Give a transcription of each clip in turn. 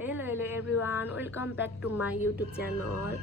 Hello everyone, welcome back to my YouTube channel.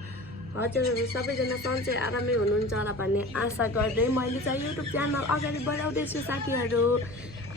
हजुरहरु सबैजना सन्चै आरामै हुनुहुन्छ होला भन्ने आशा गर्दै मैले चाहिँ YouTube च्यानल अगाडि बढाउँदै छु साथीहरु।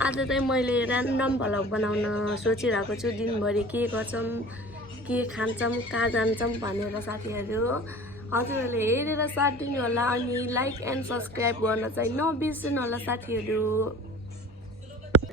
आज चाहिँ मैले र्यान्डम भ्लग बनाउन सोचिरहेको छु। दिनभरि के गर्छौं, के खान्छौं, कहाँ जान्छौं भनेर साथीहरु। हजुरहरुले हेरेर साथ दिनु होला अनि लाइक एन्ड सब्स्क्राइब गर्न चाहिँ नबिर्सनु होला साथीहरु।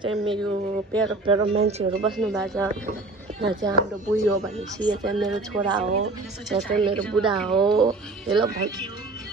चाहिँ मेरो प्यारो मान्छेहरु बस्नु भएको छ। यहाँ चाहिँ हाम्रो बुढी हो भनेपछि यो चाहिँ मेरो छोरा हो, यो चाहिँ मेरो बुढा हो। हेलो भाइ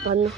भन्नु।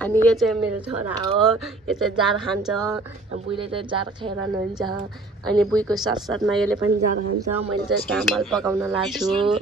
अनि यो चाहिँ मेरो छोरा हो, यो चाहिँ जार खान्छ। बुढीले चाहिँ जार खाएर हुन्छ। अनि बुढीको साथसाथमा यसले पनि जार खान्छ। मैले चाहिँ चामल पकाउन लाग्छु।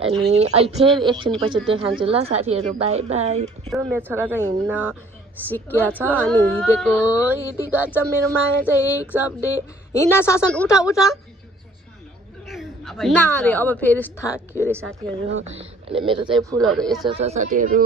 अनि अहिले फेरि एकछिनपछि देखाउँछु ल साथीहरु। By by. मेरो छोरा चाहिँ हिँड्न सिकिया छ अनि हिँडेको छ। मेरो माया चाहिँ एक शब्द हिँड्न शासन उठा उठा ना रे। अब फेरि थाक्यो रे साथीहरु। अनि मेरो चाहिँ फुलहरु यसो छ साथीहरु।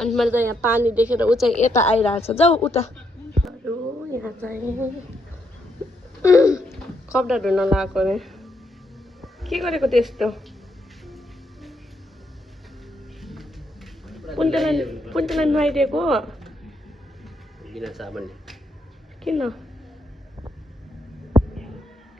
अनि मैले चाहिँ यहाँ पानी देखेर उ चाहिँ यता आइरहेछ। जाऊ उता। यहाँ चाहिँ कपडा धुन लागेको रे। के गरेको त्यस्तो? पुन्तलाई नुहाइदिएको बिना साबुनले। किन?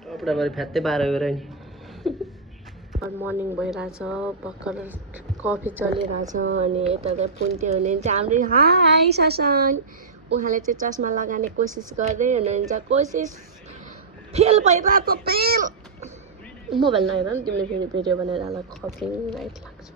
कपडा भरि फ्यात्तै बाह्र गरे नि। मर्निङ भइरहेछ, भर्खर कफी चलिरहेछ। अनि यता चाहिँ पुन्ते हुनुहुन्छ हाम्रो। हाई ससन। उहाँले चाहिँ चस्मा लगाउने कोसिस गर्दै हुनुहुन्छ। कोसिस फेल भइरहेछ। फेल। मोबाइल नहेर नि तिमीले फेरि भिडियो बनाएर होला। कफी राइट लाग्छ।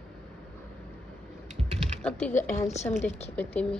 कति ह्यान्डसम देखेको तिमी।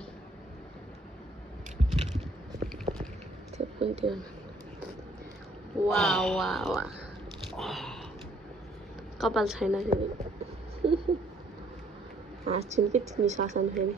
त्यो पुन्ते वाह वाह वाह। कपाल छैन फेरि। हाँस्छिन् कि तिमी शासन फेरि।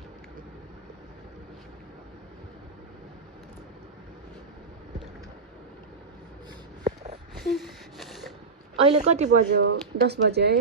अहिले कति बज्यो? 10 बज्यो है।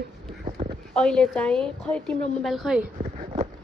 अहिले चाहिँ खै तिम्रो मोबाइल खै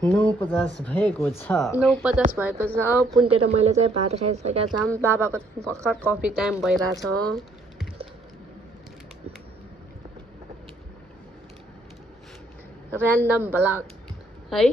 9:50 भएको छ। 9:50 भएको छ। पुन्ते र मैले चाहिँ भात खाइसकेका छौँ। बाबाको भर्खर कफी टाइम भइरहेछ। र्यान्डम भ्लग है।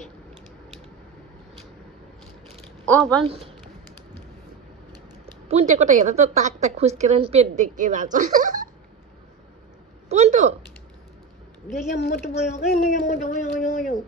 भन् पुन्टेको त हेर त ताक खुस्केर पेट देखिरहेछ। पुन्टो मुटु भयो के मुटु भयो।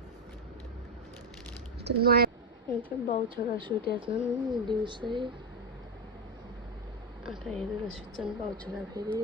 बाउ छोरा सुतेका छन्। दिउँसै आँखा हेरेर सुत्छन् बाउ छोरा। फेरि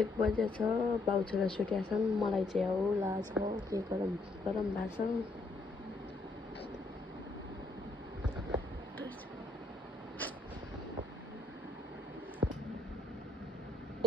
1 बजे छ। बाउ छोरा सुतेका छन्। मलाई चाहिँ हो लाज हो के गरम भएको छ।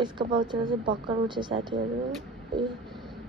यसको बाउ छोरा चाहिँ भर्खर उठ्यो साथीहरु।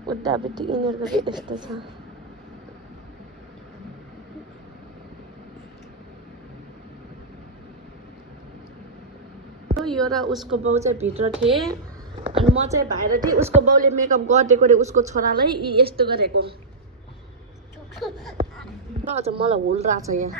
उठ्दा बित्तिकै यिनीहरूको चाहिँ यस्तो छ। यो र उसको बाउ चाहिँ भित्र थिए अनि म चाहिँ बाहिर थिएँ। उसको बाउले मेकअप गरिदिएको रे उसको छोरालाई। यस्तो गरेको अझ मलाई हुल रहेछ यहाँ।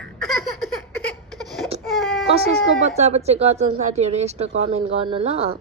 कसको बच्चा गर्छन् साथीहरु यस्तो कमेन्ट गर्नु ल।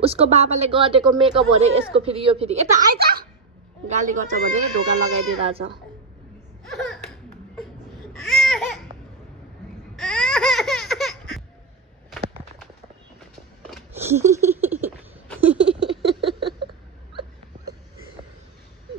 उसको बाबाले गरिदिएको मेकअप हो रे यसको। फेरि यो फेरि यता आइज गाली गर्छ भनेर ढोका लगाइदिरहेछ।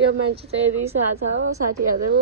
यो मान्छे चाहिँ रिसाएको छ हो साथीहरु।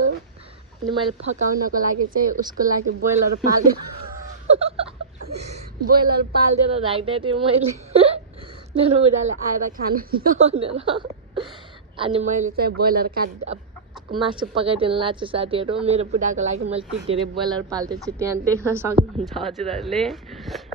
अनि मैले फकाउनको लागि चाहिँ उसको लागि ब्रोइलर पाल्दिएर राख्दै थिएँ मैले। मेरो बुढाले आएर खानु भनेर। अनि मैले चाहिँ ब्रोइलर मासु पकाइदिनु लाग्छु साथीहरु। मेरो बुढाको लागि मैले त्यति धेरै ब्रोइलर पाल्दैछु। त्यहाँ देख्न सक्नुहुन्छ हजुरहरुले।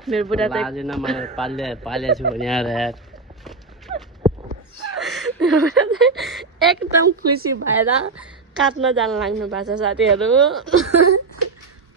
मेरो बुढा चाहिँ पालेछु भने यार एकदम खुसी भएर काट्न जान लाग्नु भएको छ साथीहरु।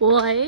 हो है।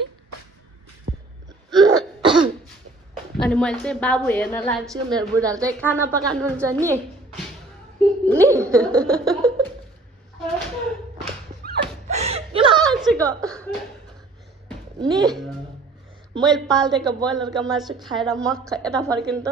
अनि मैले चाहिँ बाबु हेर्न लाग्छु। मेरो बुढाले चाहिँ खाना पकाउनुहुन्छ नि। किन हाँस्छ खसीको नि मैले पालिदिएको ब्रोइलरको मासु खाएर मक्ख यता फर्किनु त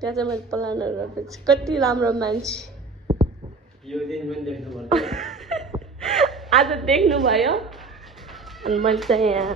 त्यहाँ चाहिँ मैले प्लानहरू गरेको छु कति राम्रो मान्छे यो दिन पनि देख्नु पर्छ आज देख्नुभयो अनि मैले चाहिँ यहाँ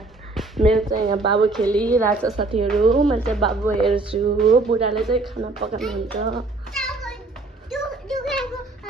मेरो चाहिँ यहाँ बाबु खेलिरहेको छ साथीहरू मैले चाहिँ बाबु हेर्छु बुढाले चाहिँ खाना पकाउनुहुन्छ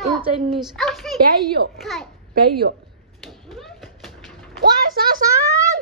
यो चाहिँ निस भ्याइयो भ्याइयो ओइ ससन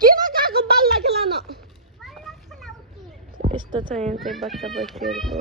किन गएको बल्ल खेलाउन यस्तो छ यहाँ चाहिँ बच्चा बच्चीहरूको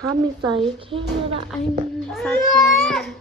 हामी चाहिँ खेलेर आयौँ साथीहरू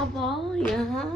अब यहाँ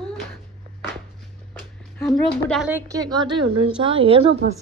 हाम्रो बुढाले के गर्दै हुनुहुन्छ हेर्नुपर्छ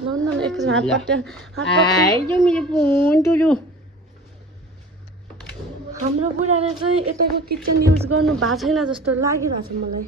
ल न एकछिन हाम्रो बुढाले चाहिँ यताको किचन युज गर्नु भएको छैन जस्तो लागिरहेको छ मलाई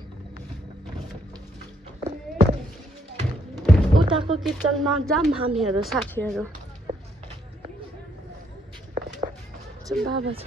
उताको किचनमा जाम हामीहरू साथीहरू बाबा छ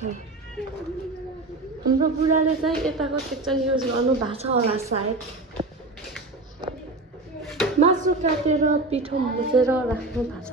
हाम्रो बुढाले चाहिँ यताको किचन युज गर्नु भएको छ होला सायद मासु काटेर पिठो मुछेर राख्नु भएको छ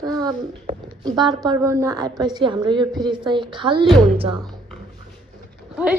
त बाडपर्व नआएपछि हाम्रो यो फ्रिज चाहिँ खाली हुन्छ है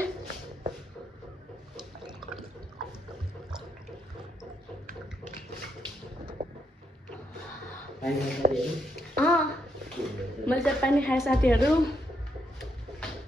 मैले त पानी खाएँ साथीहरू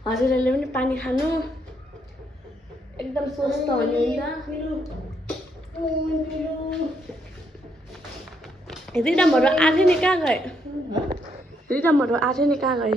हजुरहरूले पनि पानी खानु एकदम स्वस्थ हुनुहुन्छ रिडमहरू आधी नि कहाँ गए रिडमहरू आधी नि कहाँ गए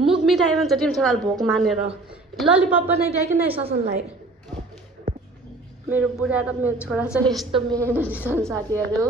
मुख मिठाई भन्छ तिमी छोराले भोक मानेर ललिपप बनाइदिए कि नै ससनलाई मेरो बुढा र मेरो छोरा चाहिँ यस्तो मेहनती छन् साथीहरू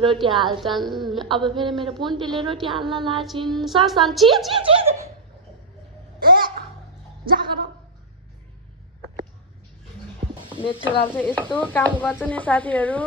रोटी हाल्छन् अब फेरि मेरो पुन्टीले रोटी हाल्न लाछिन् ससन छि छि छि ए जागर मेरो छोराले चाहिँ यस्तो काम गर्छ नि साथीहरू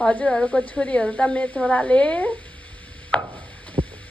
हजुरहरूको छोरीहरू त मेरो छोराले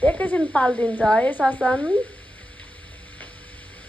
एकैछिन पालिदिन्छ है ससन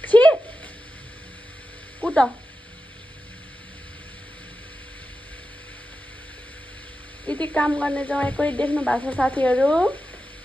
छि कुट यति काम गर्ने जमाई कोही देख्नु भएको छ साथीहरू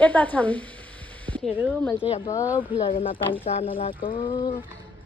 यता छन् साथीहरू मैले चाहिँ अब फुलहरूमा पानी चार्न लगाएको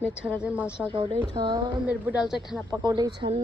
मेरो छोरा चाहिँ मस लगाउँदैछ मेरो बुढाले चाहिँ खाना पकाउँदैछन्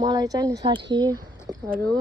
मलाई चाहिँ नि साथीहरू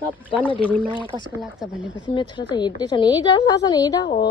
सबभन्दा धेरै माया कसको लाग्छ भनेपछि मेरो छोरा चाहिँ हिँड्दैछ नि हिँड सासन हिँड हो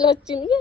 लच्चिन के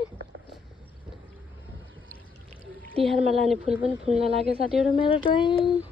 तिहारमा लाने फुल पनि फुल्न लाग्यो साथीहरू मेरो चाहिँ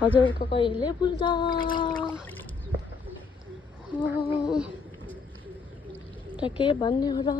हजुरको कहिले फुल्छ त के भन्ने हो र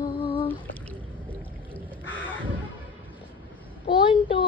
पोइन्टो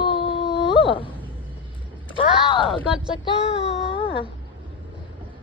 कहाँ गर्छ कहाँ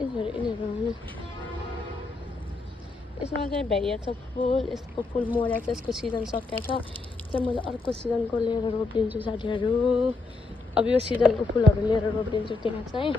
यिनीहरू यसमा चाहिँ भ्याइया छ फुल यसको फुल मर्या छ यसको सिजन सकिया छ चाहिँ मैले अर्को सिजनको लिएर रोपिदिन्छु साथीहरू अब यो सिजनको फुलहरू लिएर रोपिदिन्छु त्यहाँ चाहिँ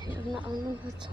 हेर्न आउनुपर्छ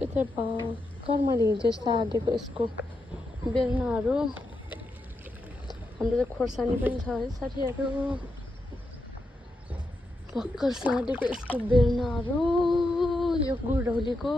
यता भर्खर मैले हिजो सारेको यसको बेर्नाहरू हाम्रो चाहिँ खोर्सानी पनि छ है साथीहरू भर्खर सारेको यसको बेर्नाहरू यो गुडौलीको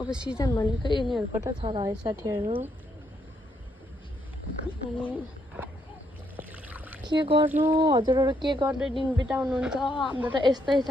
अब सिजन भनेको यिनीहरूको त छ र है साथीहरू अनि के गर्नु हजुरहरू के गर्दै दिन बिताउनुहुन्छ हाम्रो त यस्तै छ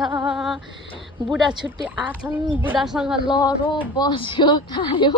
बुढा छुट्टी आछन् बुढासँग लड्यो बस्यो खायो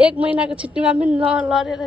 1 महिनाको छुट्टीमा पनि लडेर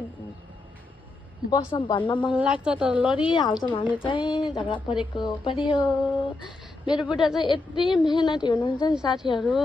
बसौँ भन्न मन लाग्छ तर लडिहाल्छौँ हामी चाहिँ झगडा परेको पऱ्यो। मेरो बुढा चाहिँ यति मेहनती हुनुहुन्छ नि साथीहरू,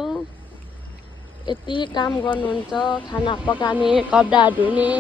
यति काम गर्नुहुन्छ, खाना पकाउने कपडा धुने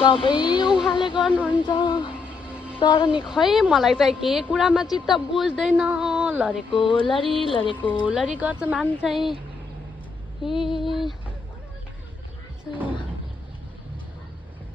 सबै उहाँले गर्नुहुन्छ। तर नि खै मलाई चाहिँ के कुरामा चित्त बुझ्दैन, लडेको लडी गर्छ मान्छे।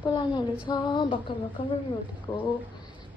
प्लानहरू छ भर्खर रोटेको,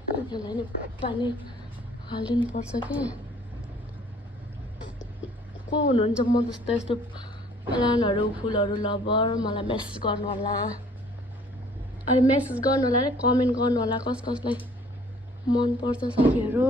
त्यसलाई नि पानी हालिदिनु पर्छ कि। को हुनुहुन्छ म जस्तो यस्तो प्लानहरू फुलहरू लभर, मलाई मेसेज गर्नु होला। अनि मेसेज गर्नु होला है, कमेन्ट गर्नु होला कसलाई मनपर्छ साथीहरू।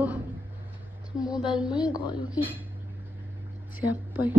मोबाइलमै गयो कि स्याप्पै।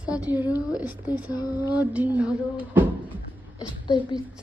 साथीहरू यस्तै छ दिनहरू, यस्तै बित्छ।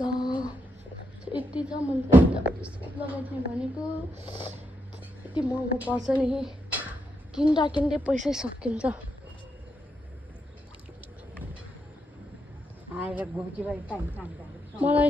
यति छ मैले लगाइदिएँ भनेको, यति महँगो पर्छ नि, किन्दै पैसै सकिन्छ। मलाई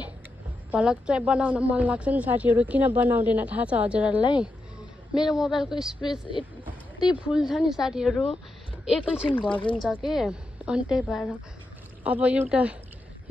भ्लग चाहिँ बनाउन मन लाग्छ नि साथीहरू, किन बनाउँदैन थाहा छ हजुरहरूलाई? मेरो मोबाइलको स्पेस यति फुल छ नि साथीहरू, एकैछिन भरिन्छ के। अनि त्यही भएर अब एउटा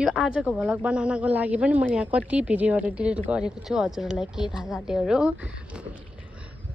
यो आजको भ्लग बनाउनको लागि पनि मैले यहाँ कति भिडियोहरू डिलिट गरेको छु, हजुरहरूलाई के थाहा साथीहरू।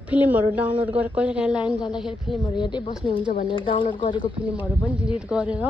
फिल्महरू डाउनलोड गरेर कहिलेकाहीँ लाइन जाँदाखेरि फिल्महरू हेर्दै बस्ने हुन्छ भनेर डाउनलोड गरेको फिल्महरू पनि डिलिट गरेर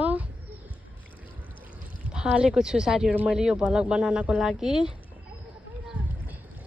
हालेको छु साथीहरू मैले यो भ्लग बनाउनको लागि।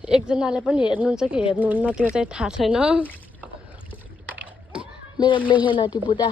एकजनाले पनि हेर्नुहुन्छ कि हेर्नुहुन्न त्यो चाहिँ थाहा छैन। मेरो मेहनती बुढा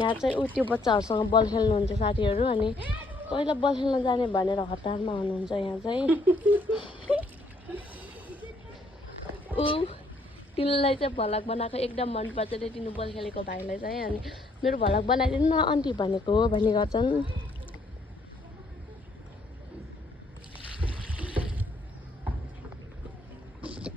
यहाँ चाहिँ त्यो बच्चाहरूसँग बल खेल्नुहुन्छ साथीहरू, अनि पहिला बल खेल्न जाने भनेर हतारमा हुनुहुन्छ यहाँ चाहिँ। तिमीलाई चाहिँ भ्लग बनाएको एकदम मनपर्छ रे तिमी बल खेलेको भाइलाई चाहिँ, अनि मेरो भ्लग बनाइदिनु न आन्टी भनेको भन्ने गर्छन्।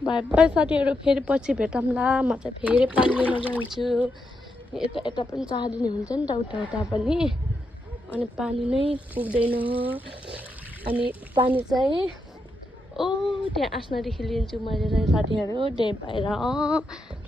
बाई बाई साथीहरू, फेरि पछि भेटौँला। म चाहिँ फेरि पानी लिन जान्छु। यता पनि चाहदिने हुन्छ नि त, उता पनि, अनि पानी नै पुग्दैन। अनि पानी चाहिँ त्यहाँ आस्नादेखि लिन्छु मैले चाहिँ साथीहरू, त्यही भएर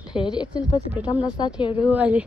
फेरि एकछिन पछि भेटौँला साथीहरू। अहिले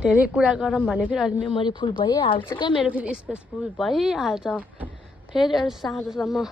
धेरै कुरा गरौँ भने फेरि अहिले मेमोरी फुल भइहाल्छ क्या, मेरो फेरि स्पेस फुल भइहाल्छ। फेरि अहिले साँझसम्म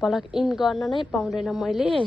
भ्लग इन गर्न नै पाउँदैन मैले,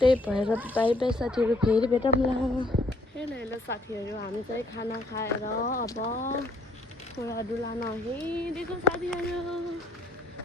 त्यही भएर बाई बाई साथीहरू, फेरि भेटौँला। हेलो साथीहरू, हामी चाहिँ खाना खाएर अब छोरा डुलान हिँडेको साथीहरू।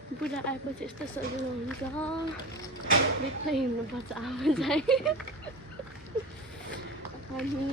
बुढा आएपछि यस्तो सजिलो हुन्छ, बेग्लै हिँड्नुपर्छ अब चाहिँ। अनि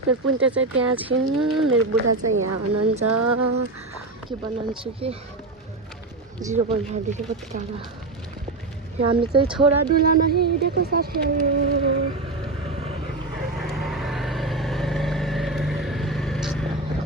मेरो पुन्टे चाहिँ त्यहाँ छिन्, मेरो बुढा चाहिँ यहाँ हुनुहुन्छ। के बनाउँछु कि 0.5 देखि कति टाढा हामी चाहिँ छोरा डुलान हिँडेको साथीहरू।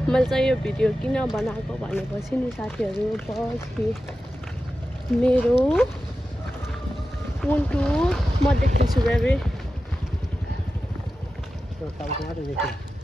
मैले चाहिँ यो भिडियो किन बनाएको भनेपछि नि साथीहरू, पछि मेरो पुन्टु म देख्दैछु बेबी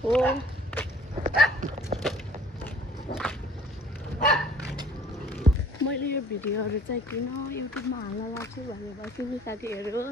हो। मैले यो भिडियोहरू चाहिँ किन युट्युबमा हाल्न लाग्छु भनेपछि नि साथीहरू,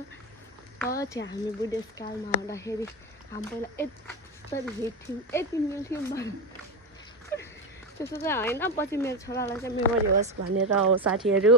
पछि हामी बुढेसकालमा हुँदाखेरि हामी पहिला यति हिट थियौँ, यति मिल्थ्यौँ त्यस्तो चाहिँ होइन। पछि मेरो छोरालाई चाहिँ मेमोरी होस् भनेर हो साथीहरू।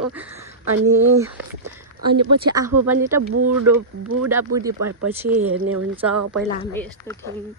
अनि पछि आफू पनि त बुढाबुढी भएपछि हेर्ने हुन्छ। पहिला हामी यस्तो थियौँ,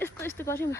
यस्तो गऱ्यौँ।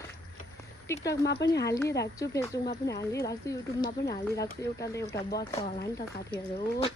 टिकटकमा पनि हालिराख्छु, फेसबुकमा पनि हालिराख्छु, युट्युबमा पनि हालिराख्छु, एउटा न एउटा बच्छ होला नि त साथीहरू।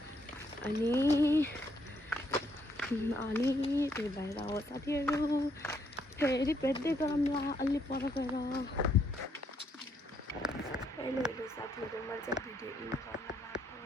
अनि त्यही भएर हो साथीहरू, फेरि भेट्दै गरौँला अलि पर गएर। हेलो साथीहरू, मैले चाहिँ भिडियो इन गर्न गएको,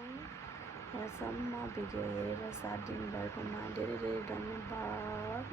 यहाँसम्म भिडियो हेरेर साथ दिनुभएकोमा धेरै धेरै धन्यवाद।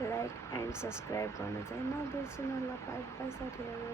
लाइक एन्ड सब्सक्राइब गर्न चाहिँ नबिर्सनु ल। बाई बाई साथीहरू,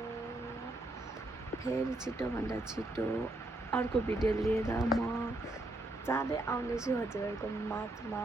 फेरि छिटोभन्दा छिटो अर्को भिडियो लिएर म चाँडै आउनेछु हजुरहरूको माझमा।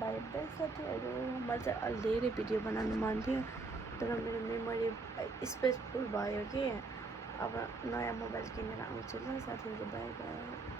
बाई बाई साथीहरू, मलाई चाहिँ अलि धेरै भिडियो बनाउनु मन थियो तर मेरो मेमोरी स्पेस फुल भयो कि अब नयाँ मोबाइल किनेर आउँछु ल साथीहरू बाई बाई